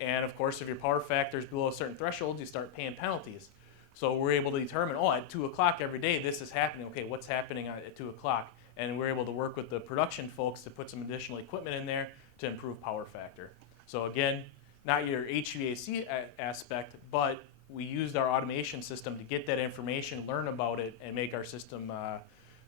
And of course, if your power factor is below a certain threshold, you start paying penalties. So we're able to determine, oh, at 2 o'clock every day, this is happening. Okay, what's happening at 2 o'clock? And we're able to work with the production folks to put some additional equipment in there to improve power factor. So again, not your HVAC aspect, but we used our automation system to get that information, learn about it, and make our system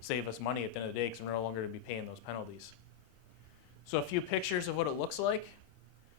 save us money at the end of the day because we're no longer going to be paying those penalties. So a few pictures of what it looks like.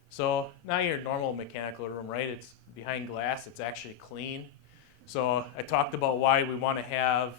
So not your normal mechanical room, right? It's behind glass, it's actually clean. So I talked about why we want to have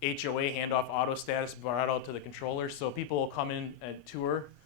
HOA handoff auto status brought out to the controllers. So people will come in and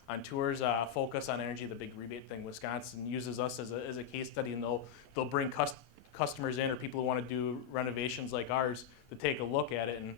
on tours, Focus on Energy, the big rebate thing. Wisconsin uses us as a case study, and they'll bring customers in or people who want to do renovations like ours to take a look at it. And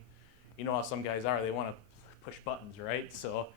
you know how some guys are, they want to push buttons, right? So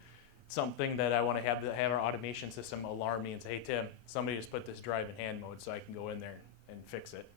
something that I want to have our automation system alarm me and say, hey Tim, somebody just put this drive in hand mode so I can go in there and fix it.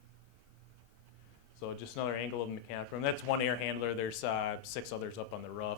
So just another angle of the mechanical room. That's one air handler. There's 6 others up on the roof.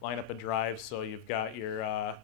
Line up a drive, so you've got your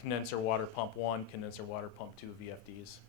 condenser water pump 1, condenser water pump 2 VFDs.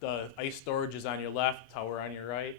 The ice storage is on your left, tower on your right.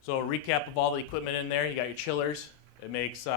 So a recap of all the equipment in there. You got your chillers. It makes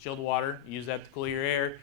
chilled water. You use that to cool your air.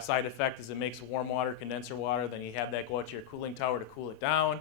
Side effect is it makes warm water, condenser water. Then you have that go out to your cooling tower to cool it down.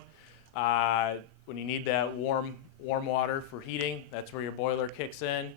When you need that warm water for heating, that's where your boiler kicks in.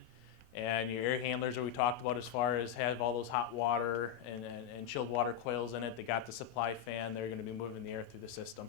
And your air handlers that we talked about as far as have all those hot water and chilled water coils in it. They got the supply fan. They're going to be moving the air through the system.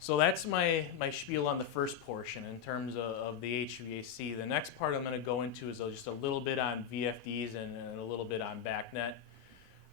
So that's my spiel on the first portion in terms of the HVAC. The next part I'm going to go into is just a little bit on VFDs and a little bit on BACnet.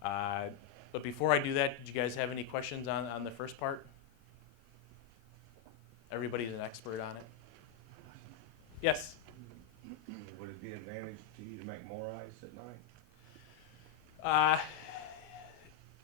But before I do that, did you guys have any questions on the first part? Everybody's an expert on it. Yes? Would it be an advantage to you to make more ice at night?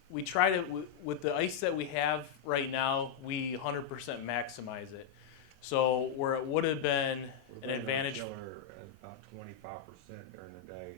We try to, with the ice that we have right now, we 100% maximize it. So where it would have been an advantage. Chiller at about 25% during the day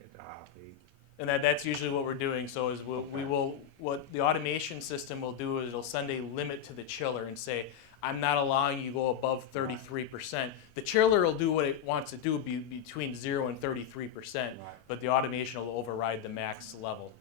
at the high peak. And that's usually what we're doing. So is what the automation system will do is it'll send a limit to the chiller and say, I'm not allowing you to go above 33%. The chiller will do what it wants to do, be between 0 and 33%, right. But the automation will override the max level.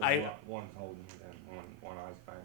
So one's holding you then, one ice bank?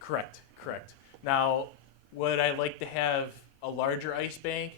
Correct. Now, would I like to have a larger ice bank?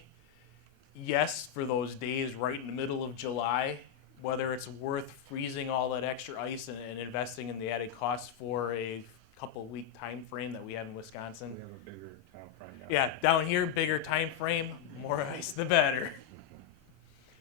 Yes, for those days right in the middle of July, whether it's worth freezing all that extra ice and investing in the added cost for a couple week time frame that we have in Wisconsin. We have a bigger time frame now. Yeah, down here, bigger time frame, more ice the better.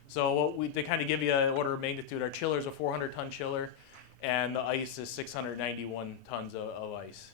So to kind of give you an order of magnitude, our chiller's a 400-ton chiller, and the ice is 691 tons of ice.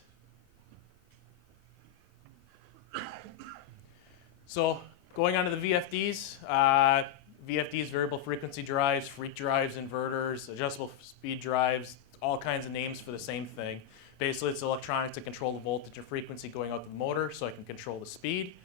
So going on to the VFDs, VFDs, variable frequency drives, freak drives, inverters, adjustable speed drives, all kinds of names for the same thing. Basically, it's electronics to control the voltage and frequency going out to the motor so I can control the speed.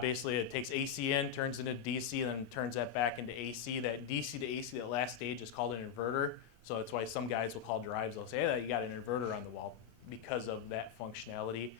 Basically, it takes AC in, turns into DC, and then turns that back into AC. That DC to AC, that last stage, is called an inverter. So that's why some guys will call drives, they'll say, hey, you got an inverter on the wall because of that functionality.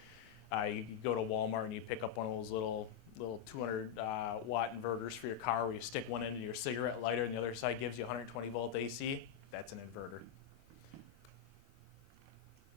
You go to Walmart and you pick up one of those little 200 watt inverters for your car where you stick one end into your cigarette lighter and the other side gives you 120 volt AC. That's an inverter.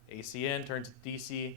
AC in, turns to DC,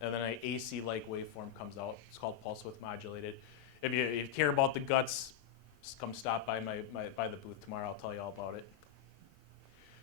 and then an AC-like waveform comes out. It's called pulse width modulated. If you care about the guts, just come stop by by the booth tomorrow. I'll tell you all about it.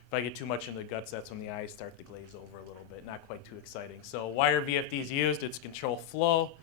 If I get too much into the guts, that's when the eyes start to glaze over a little bit. Not quite too exciting. So why are VFDs used? It's control flow.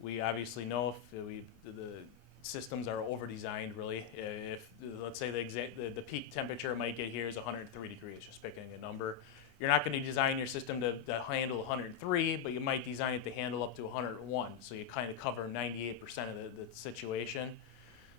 We obviously know if the systems are over-designed, really. If let's say the peak temperature it might get here is 103 degrees, just picking a number. You're not going to design your system to handle 103, but you might design it to handle up to 101. So you kind of cover 98% of the situation.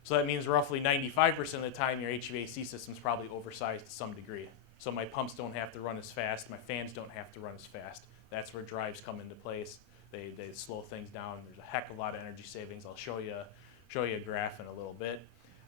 So that means roughly 95% of the time your HVAC system is probably oversized to some degree. So my pumps don't have to run as fast, my fans don't have to run as fast. That's where drives come into place. They slow things down. There's a heck of a lot of energy savings. I'll show you a graph in a little bit.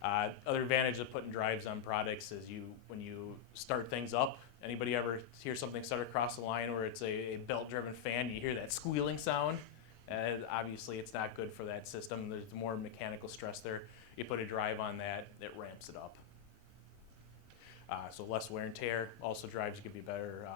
Other advantage of putting drives on products is when you start things up, anybody ever hear something start across the line where it's a belt-driven fan, you hear that squealing sound? Obviously, it's not good for that system. There's more mechanical stress there. You put a drive on that, it ramps it up. So less wear and tear. Also, drives give you better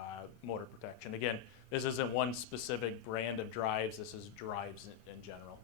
motor protection. Again, this isn't one specific brand of drives. This is drives in general.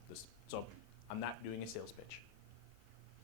So I'm not doing a sales pitch.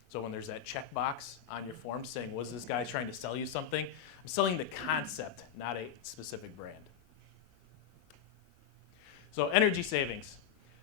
So when there's that checkbox on your form saying, was this guy trying to sell you something? I'm selling the concept, not a specific brand. So energy savings.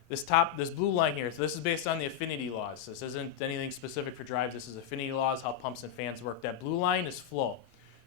This blue line here, so this is based on the affinity laws. This isn't anything specific for drives. This is affinity laws, how pumps and fans work. That blue line is flow.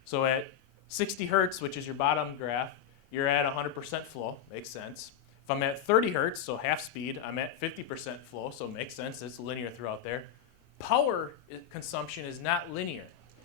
So at 60 hertz, which is your bottom graph, you're at 100% flow. Makes sense. If I'm at 30 hertz, so half speed, I'm at 50% flow, so it makes sense. It's linear throughout there. Power consumption is not linear.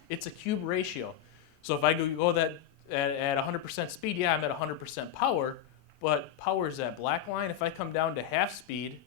It's a cube ratio. So if I go that at 100% speed, yeah, I'm at 100% power, but power is that black line. If I come down to half speed,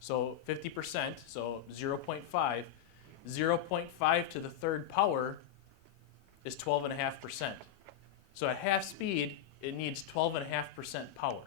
so 50%, so 0.5, 0.5 to the third power is 12.5%. So at half speed, it needs 12.5% power.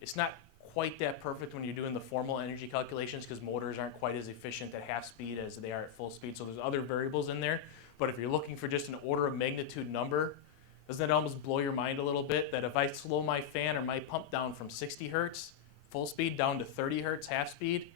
It's not quite that perfect when you're doing the formal energy calculations because motors aren't quite as efficient at half speed as they are at full speed. So there's other variables in there. But if you're looking for just an order of magnitude number, doesn't that almost blow your mind a little bit? That if I slow my fan or my pump down from 60 hertz, full speed, down to 30 hertz, half speed,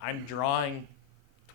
I'm drawing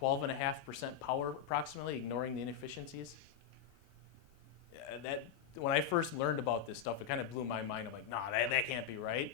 12.5% power approximately, ignoring the inefficiencies. When I first learned about this stuff, it kind of blew my mind. I'm like, nah, that can't be right.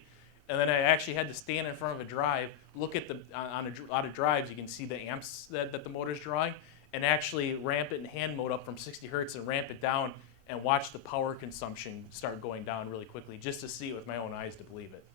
And then I actually had to stand in front of a drive, look at on a lot of drives, you can see the amps that the motor's drawing, and actually ramp it in hand mode up from 60 hertz and ramp it down and watch the power consumption start going down really quickly just to see it with my own eyes to believe it.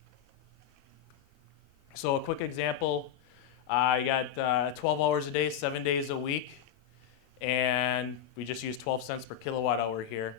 So a quick example, I got 12 hours a day, 7 days a week, and we just use 12 cents per kilowatt hour here.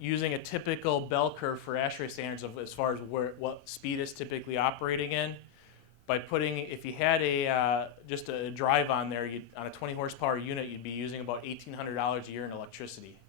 Using a typical bell curve for ASHRAE standards of as far as what speed is typically operating in, by putting, if you had just a drive on there, on a 20 horsepower unit, you'd be using about $1,800 a year in electricity.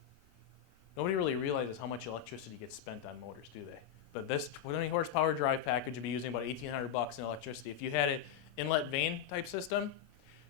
Nobody really realizes how much electricity gets spent on motors, do they? But this 20 horsepower drive package would be using about $1,800 in electricity. If you had an inlet vane type system,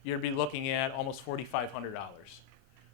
you'd be looking at almost $4,500.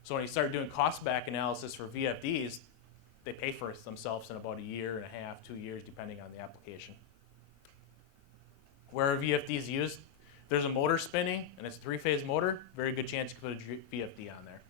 So when you start doing cost back analysis for VFDs, they pay for it themselves in about a year and a half, 2 years, depending on the application. Where are VFDs used? If there's a motor spinning and it's a three-phase motor, very good chance you can put a VFD on there.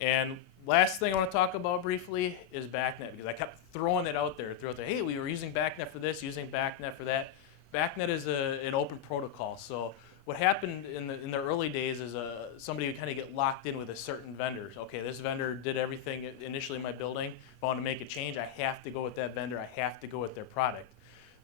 And last thing I want to talk about briefly is BACnet, because I kept throwing it out there throughout hey, we were using BACnet for this, using BACnet for that. BACnet is an open protocol. So what happened in the early days is somebody would kind of get locked in with a certain vendor. Okay, this vendor did everything initially in my building. If I want to make a change, I have to go with that vendor. I have to go with their product.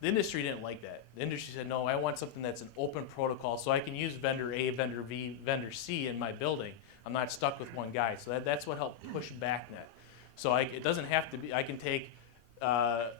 The industry didn't like that. The industry said, no, I want something that's an open protocol so I can use vendor A, vendor B, vendor C in my building. I'm not stuck with one guy. So that's what helped push BACnet. So it doesn't have to be, I can take a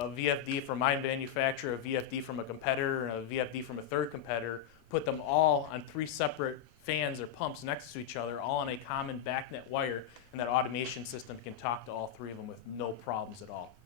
VFD from my manufacturer, a VFD from a competitor, and a VFD from a third competitor, put them all on 3 separate fans or pumps next to each other, all on a common BACnet wire, and that automation system can talk to all 3 of them with no problems at all.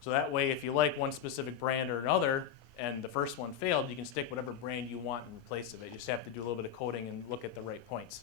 So that way, if you like one specific brand or another, and the first one failed, you can stick whatever brand you want in place of it. You just have to do a little bit of coding and look at the right points.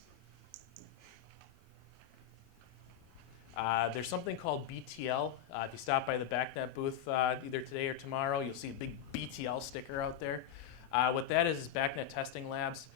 There's something called BTL. If you stop by the BACnet booth either today or tomorrow, you'll see a big BTL sticker out there. What that is BACnet testing labs.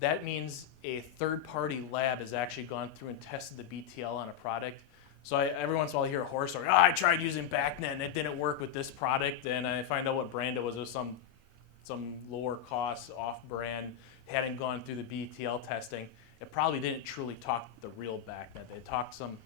That means a third-party lab has actually gone through and tested the BTL on a product. So every once in a while I hear a horror story. I tried using BACnet and it didn't work with this product, and I find out what brand it was. It was some lower cost, off-brand, hadn't gone through the BTL testing. It probably didn't truly talk the real BACnet. They talked some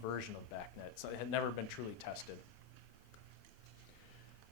version of BACnet. So it had never been truly tested.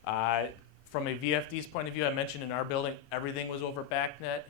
From a VFD's point of view, I mentioned in our building, everything was over BACnet.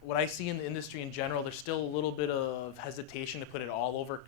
What I see in the industry in general, there's still a little bit of hesitation to put it all over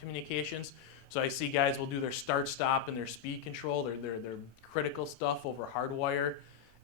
communications. So I see guys will do their start-stop and their speed control, their critical stuff over hardwire,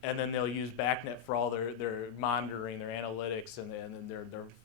and then they'll use BACnet for all their monitoring, their analytics, and then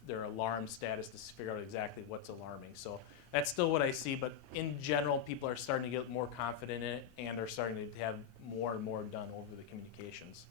their alarm status to figure out exactly what's alarming. So that's still what I see, but in general, people are starting to get more confident in it and are starting to have more and more done over the communications.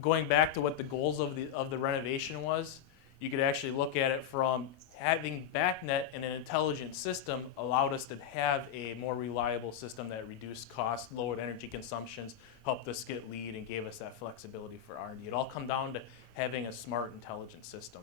Going back to what the goals of the renovation was, you could actually look at it from having BACnet and an intelligent system allowed us to have a more reliable system that reduced costs, lowered energy consumptions, helped us get lead, and gave us that flexibility for R&D. It all come down to having a smart, intelligent system.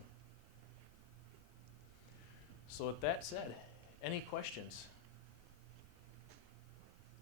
So with that said, any questions?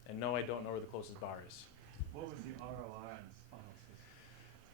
And no, I don't know where the closest bar is. What was the ROI on this funnel system?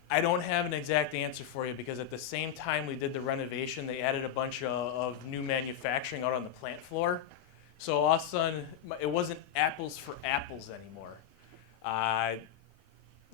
I don't have an exact answer for you because at the same time we did the renovation, they added a bunch of new manufacturing out on the plant floor. So all of a sudden, it wasn't apples for apples anymore.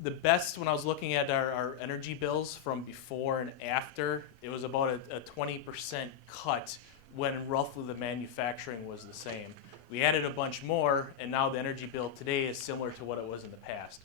The best, when I was looking at our energy bills from before and after, it was about a 20% cut when roughly the manufacturing was the same. We added a bunch more, and now the energy bill today is similar to what it was in the past.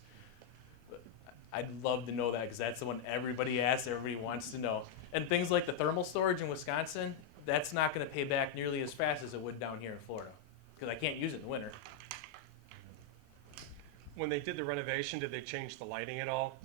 I'd love to know that because that's the one everybody asks, everybody wants to know. And things like the thermal storage in Wisconsin, that's not going to pay back nearly as fast as it would down here in Florida because I can't use it in the winter. When they did the renovation, did they change the lighting at all?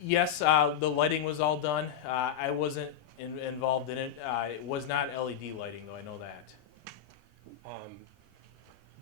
Yes, the lighting was all done. I wasn't involved in it. It was not LED lighting, though. I know that.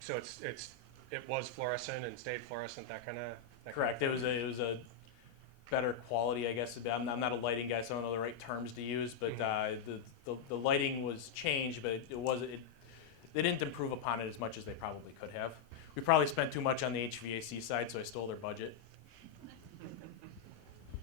So it was fluorescent and stayed fluorescent, that kind of. Correct. It was a better quality, I guess. I'm not a lighting guy, so I don't know the right terms to use. But the lighting was changed, but they didn't improve upon it as much as they probably could have. We probably spent too much on the HVAC side, so I stole their budget.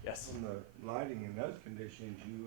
Yes. From the lighting in those conditions, you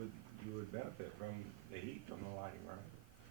would benefit from the heat from the lighting, right?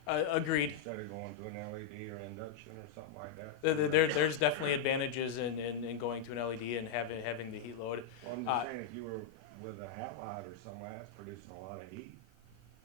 Agreed. Instead of going to an LED or induction or something like that. There's definitely advantages in going to an LED and having the heat load. Well, I'm just saying, if you were with a halide or something that's producing a lot of heat,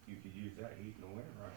you could use that heat in the winter, right?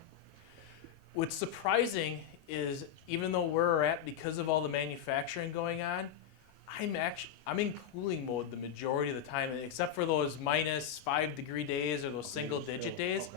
What's surprising is even though we're at, because of all the manufacturing going on, I'm in cooling mode the majority of the time, except for those -5-degree days or those single-digit days.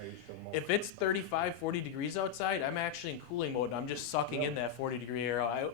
If it's 35, 40 degrees outside, I'm actually in cooling mode, and I'm just sucking in that 40-degree air. I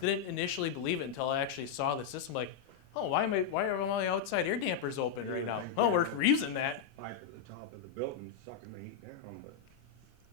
didn't initially believe it until I actually saw the system. Like, oh, why are all the outside air dampers open right now? Oh, we're using that. Pipe at the top of the building sucking the heat down, but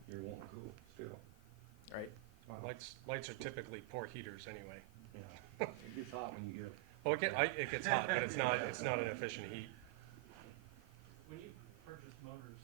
you're wanting cool still. Right. Wow. Lights are typically poor heaters anyway. Yeah. It gets hot when you get up. Oh, it gets hot, but it's not an efficient heat. When you purchase motors,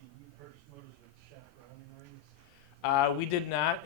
do you purchase motors with shaft grounding rings? We did not.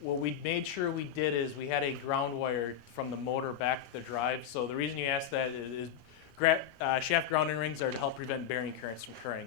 What we made sure we did is we had a ground wire from the motor back to the drive. So the reason you asked that is shaft grounding rings are to help prevent bearing currents from occurring.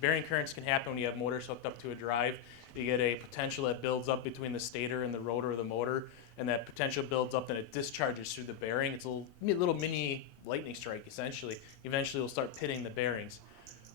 Bearing currents can happen when you have motors hooked up to a drive. You get a potential that builds up between the stator and the rotor of the motor. and that potential builds up, then it discharges through the bearing. It's a little mini lightning strike, essentially. Eventually, it'll start pitting the bearings.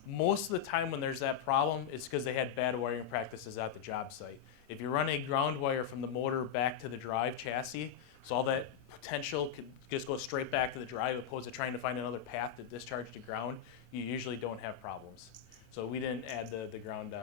Most of the time when there's that problem, it's because they had bad wiring practices at the job site. If you run a ground wire from the motor back to the drive chassis, so all that potential could just go straight back to the drive, opposed to trying to find another path to discharge to ground, you usually don't have problems. So we didn't add the ground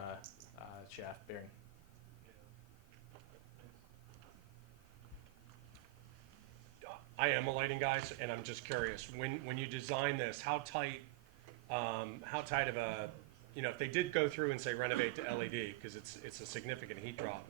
shaft bearing. I am a lighting guy, and I'm just curious, when you design this, how tight of a, if they did go through and say renovate to LED, because it's a significant heat drop,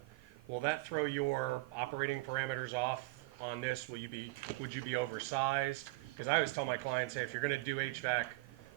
will that throw your operating parameters off on this? Would you be oversized? Because I always tell my clients, hey, if you're gonna do HVAC,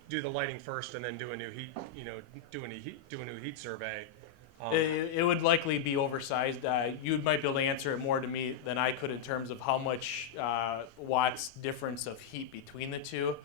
do the lighting first and then do a new heat, do a new heat survey. It would likely be oversized. You might be able to answer it more to me than I could in terms of how much watts difference of heat between the two.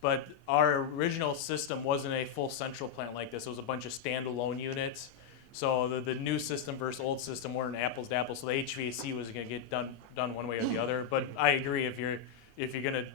But our original system wasn't a full central plant like this. It was a bunch of standalone units. So the new system versus old system weren't apples to apples. So the HVAC was going to get done one way or the other. But I agree, if you're going to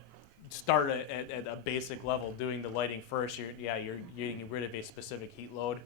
start at a basic level doing the lighting first, you're getting rid of a specific heat load.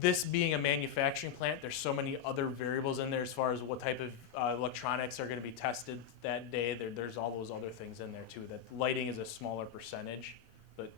This being a manufacturing plant, there's so many other variables in there as far as what type of electronics are going to be tested that day. There's all those other things in there too. That lighting is a smaller percentage, but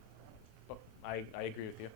I agree with you.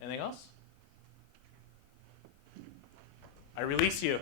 Anything else? I release you.